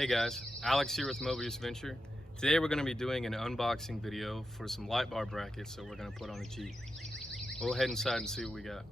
Hey guys, Alex here with Mobius Venture. Today we're going to be doing an unboxing video for some light bar brackets that we're going to put on the Jeep. We'll head inside and see what we got.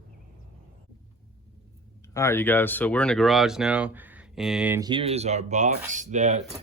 Alright you guys, so we're in the garage now, and here is our box that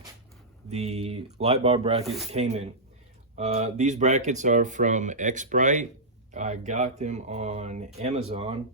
the light bar brackets came in. These brackets are from Xprite. I got them on Amazon,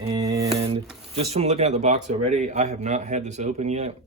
and just from looking at the box already, I have not had this open yet.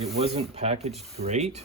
It wasn't packaged great.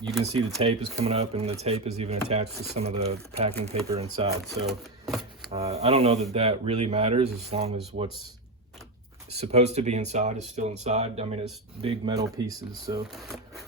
You can see the tape is coming up, and the tape is even attached to some of the packing paper inside. So I don't know that that really matters as long as what's supposed to be inside is still inside. I mean, it's big metal pieces. So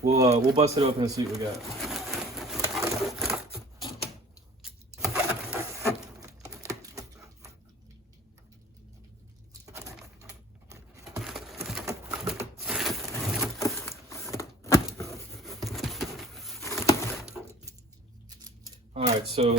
we'll bust it open and see what we got. All right, so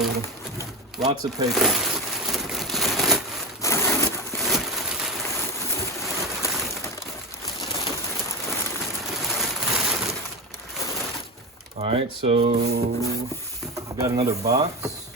lots of paper. All right, so I've got another box.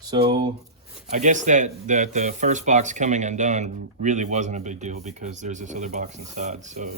So I guess that the first box coming undone really wasn't a big deal because there's this other box inside. So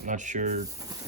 I'm not sure.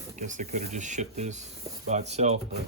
I guess they could have just shipped this by itself, but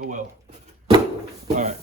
oh well. All right,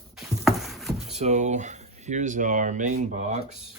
so here's our main box,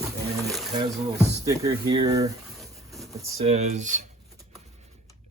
and it has a little sticker here that says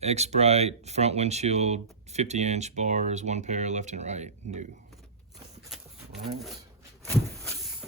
Xprite front windshield 50-inch bars, 1 pair left and right, new. All right. It's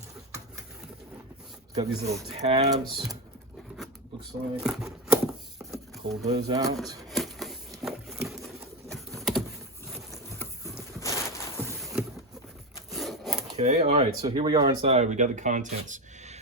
got these little tabs, looks like. Pull those out. Okay, all right, so here we are inside. We got the contents.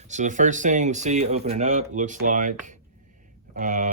So the first thing we see opening up looks like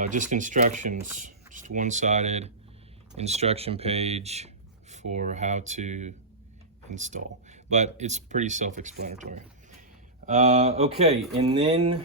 just instructions, just one-sided instruction page for how to install, but it's pretty self-explanatory. Okay, and then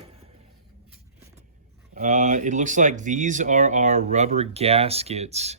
it looks like these are our rubber gaskets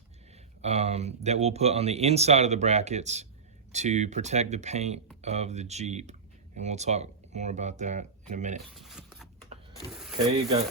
that we'll put on the inside of the brackets to protect the paint of the Jeep. And we'll talk more about that in a minute. Okay, you got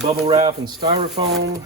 bubble wrap and styrofoam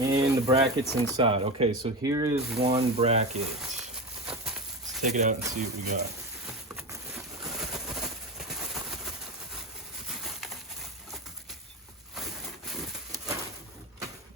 and the brackets inside. Okay, so here is one bracket. Let's take it out and see what we got.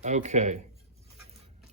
Okay,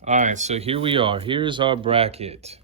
all right, so here we are. Here's our bracket,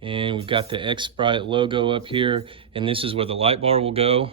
and we've got the Xprite logo up here, and this is where the light bar will go.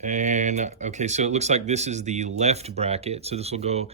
And okay, so it looks like this is the left bracket, so this will go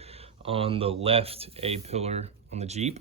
on the left A-pillar on the Jeep.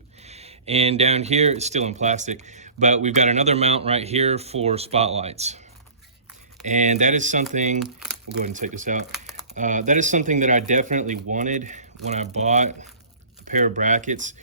And down here, it's still in plastic, but we've got another mount right here for spotlights. And that is something, we'll go ahead and take this out. That is something that I definitely wanted when I bought a pair of brackets,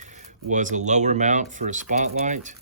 was a lower mount for a spotlight,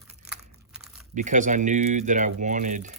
because I knew that I wanted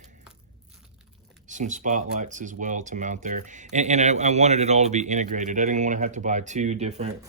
some spotlights as well to mount there. And I wanted it all to be integrated. I didn't want to have to buy two different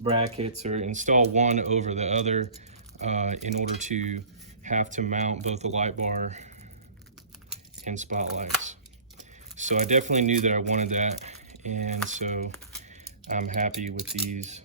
brackets or install one over the other in order to have to mount both the light bar and spotlights. So I definitely knew that I wanted that, and so I'm happy with these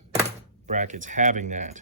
brackets having that.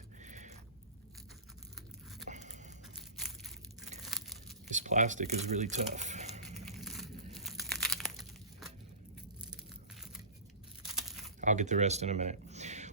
This plastic is really tough. I'll get the rest in a minute.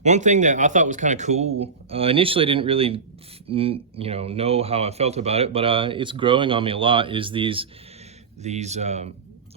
One thing that I thought was kind of cool, initially I didn't really know how I felt about it, but it's growing on me a lot, is these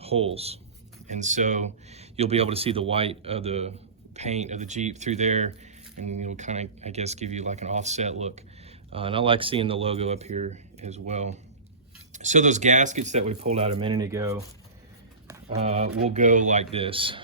holes. And so you'll be able to see the white of the paint of the Jeep through there, and it'll kind of, I guess, give you like an offset look. And I like seeing the logo up here as well. So those gaskets that we pulled out a minute ago will go like this.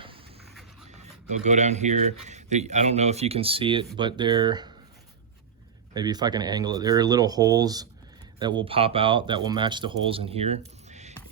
They'll go down here. I don't know if you can see it, but they're, maybe if I can angle it, there are little holes that will pop out that will match the holes in here.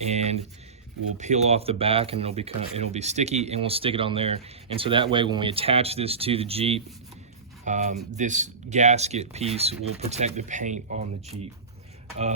and we'll peel off the back, and it'll be sticky, and we'll stick it on there. And so that way, when we attach this to the Jeep, this gasket piece will protect the paint on the Jeep,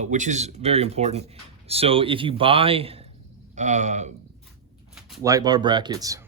which is very important. So if you buy light bar brackets,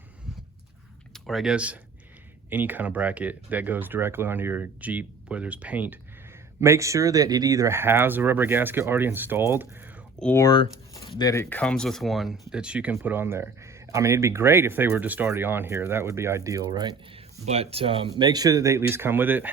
or I guess any kind of bracket that goes directly onto your Jeep where there's paint, make sure that it either has a rubber gasket already installed or that it comes with one that you can put on there. I mean, it'd be great if they were just already on here. That would be ideal, right? But make sure that they at least come with it.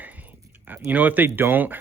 You know, if they don't,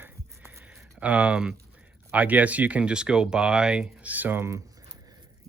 I guess you can just go buy some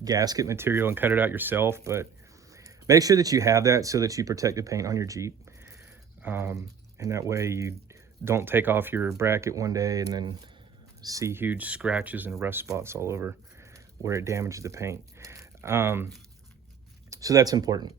gasket material and cut it out yourself, but make sure that you have that so that you protect the paint on your Jeep. And that way you don't take off your bracket one day and then see huge scratches and rust spots all over where it damaged the paint. So that's important.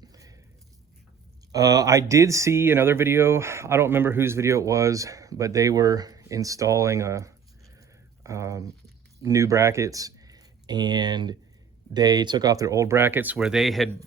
I did see another video. I don't remember whose video it was, but they were installing new brackets, and they took off their old brackets where they had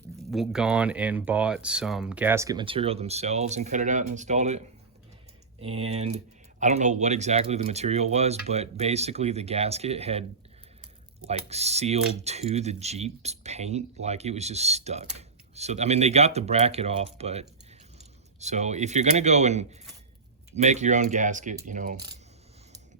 gone and bought some gasket material themselves and cut it out and installed it. And I don't know what exactly the material was, but basically the gasket had like sealed to the Jeep's paint, like it was just stuck. So, I mean, they got the bracket off, but so if you're gonna go and make your own gasket, you know,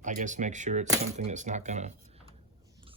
I guess make sure it's something that's not gonna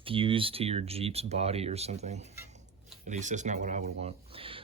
fuse to your Jeep's body or something. At least that's not what I would want.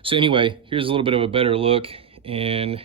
So anyway, here's a little bit of a better look, and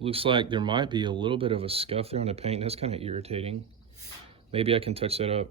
looks like there might be a little bit of a scuff there on the paint. That's kind of irritating. Maybe I can touch that up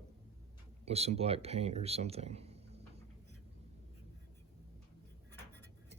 with some black paint or something.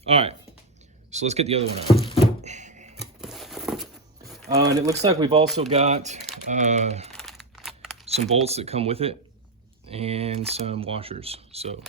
All right, so let's get the other one out. And it looks like we've also got some bolts that come with it and some washers. So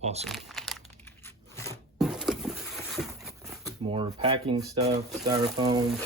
awesome. More packing stuff, styrofoam,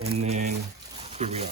and then here we are.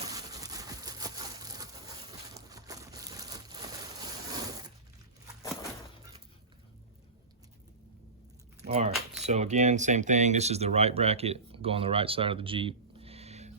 All right, so again, same thing. This is the right bracket, go on the right side of the Jeep,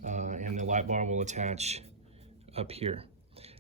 and the light bar will attach up here.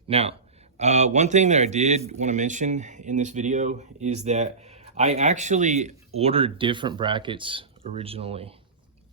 Now, one thing that I did want to mention in this video is that I actually ordered different brackets originally,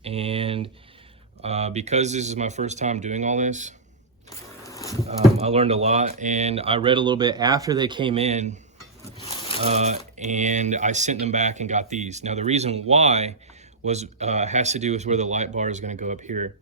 and because this is my first time doing all this, I learned a lot, and I read a little bit after they came in, and I sent them back and got these. Now the reason why was has to do with where the light bar is going to go up here.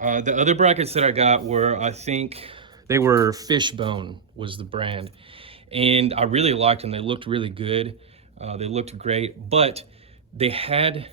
The other brackets that I got were, I think they were Fishbone was the brand, and I really liked them. They looked really good. They looked great, but they had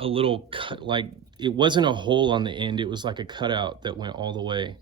a little cut, like it wasn't a hole on the end, it was like a cutout that went all the way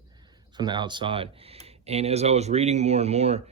from the outside. And as I was reading more and more,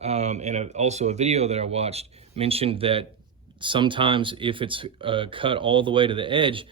and also a video that I watched mentioned that sometimes if it's cut all the way to the edge,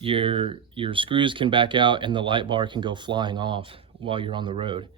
your screws can back out and the light bar can go flying off while you're on the road.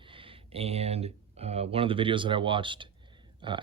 And one of the videos that I watched,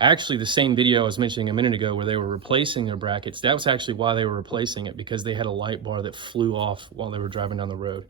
actually the same video I was mentioning a minute ago where they were replacing their brackets, that was actually why they were replacing it, because they had a light bar that flew off while they were driving down the road.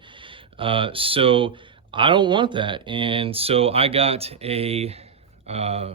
So I don't want that, and so I got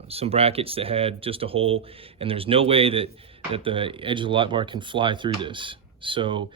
some brackets that had just a hole, and there's no way that the edge of the light bar can fly through this. So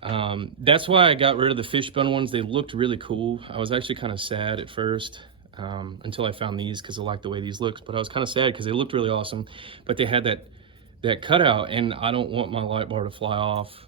that's why I got rid of the Fishbone ones. They looked really cool. I was actually kind of sad at first until I found these, because I liked the way these looked, but I was kind of sad because they looked really awesome, but they had that cutout, and I don't want my light bar to fly off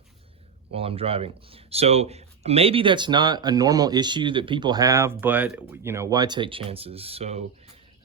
while I'm driving. So maybe that's not a normal issue that people have, but you know, why take chances? So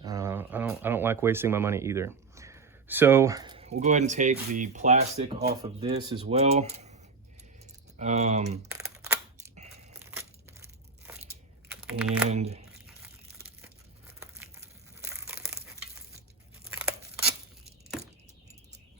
I don't like wasting my money either. So we'll go ahead and take the plastic off of this as well. And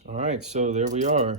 all right, so there we are.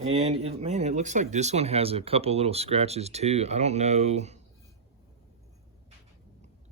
And man, it looks like this one has a couple little scratches too. I don't know.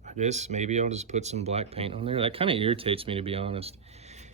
I this. Maybe I'll just put some black paint on there. That kind of irritates me, to be honest.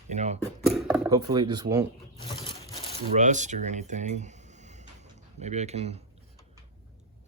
You know, hopefully it just won't rust or anything. Maybe I can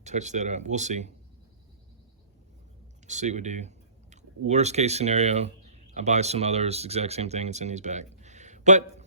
touch that up. We'll see. See what we do. Worst case scenario, I buy some others, exact same thing, and send these back. But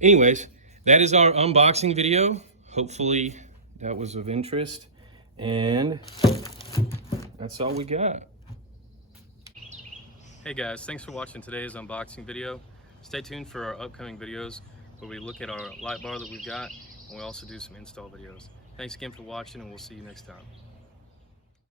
anyways, that is our unboxing video. Hopefully that was of interest, and that's all we got. Hey guys, thanks for watching today's unboxing video. Stay tuned for our upcoming videos where we look at our light bar that we've got, and we also do some install videos. Thanks again for watching, and we'll see you next time.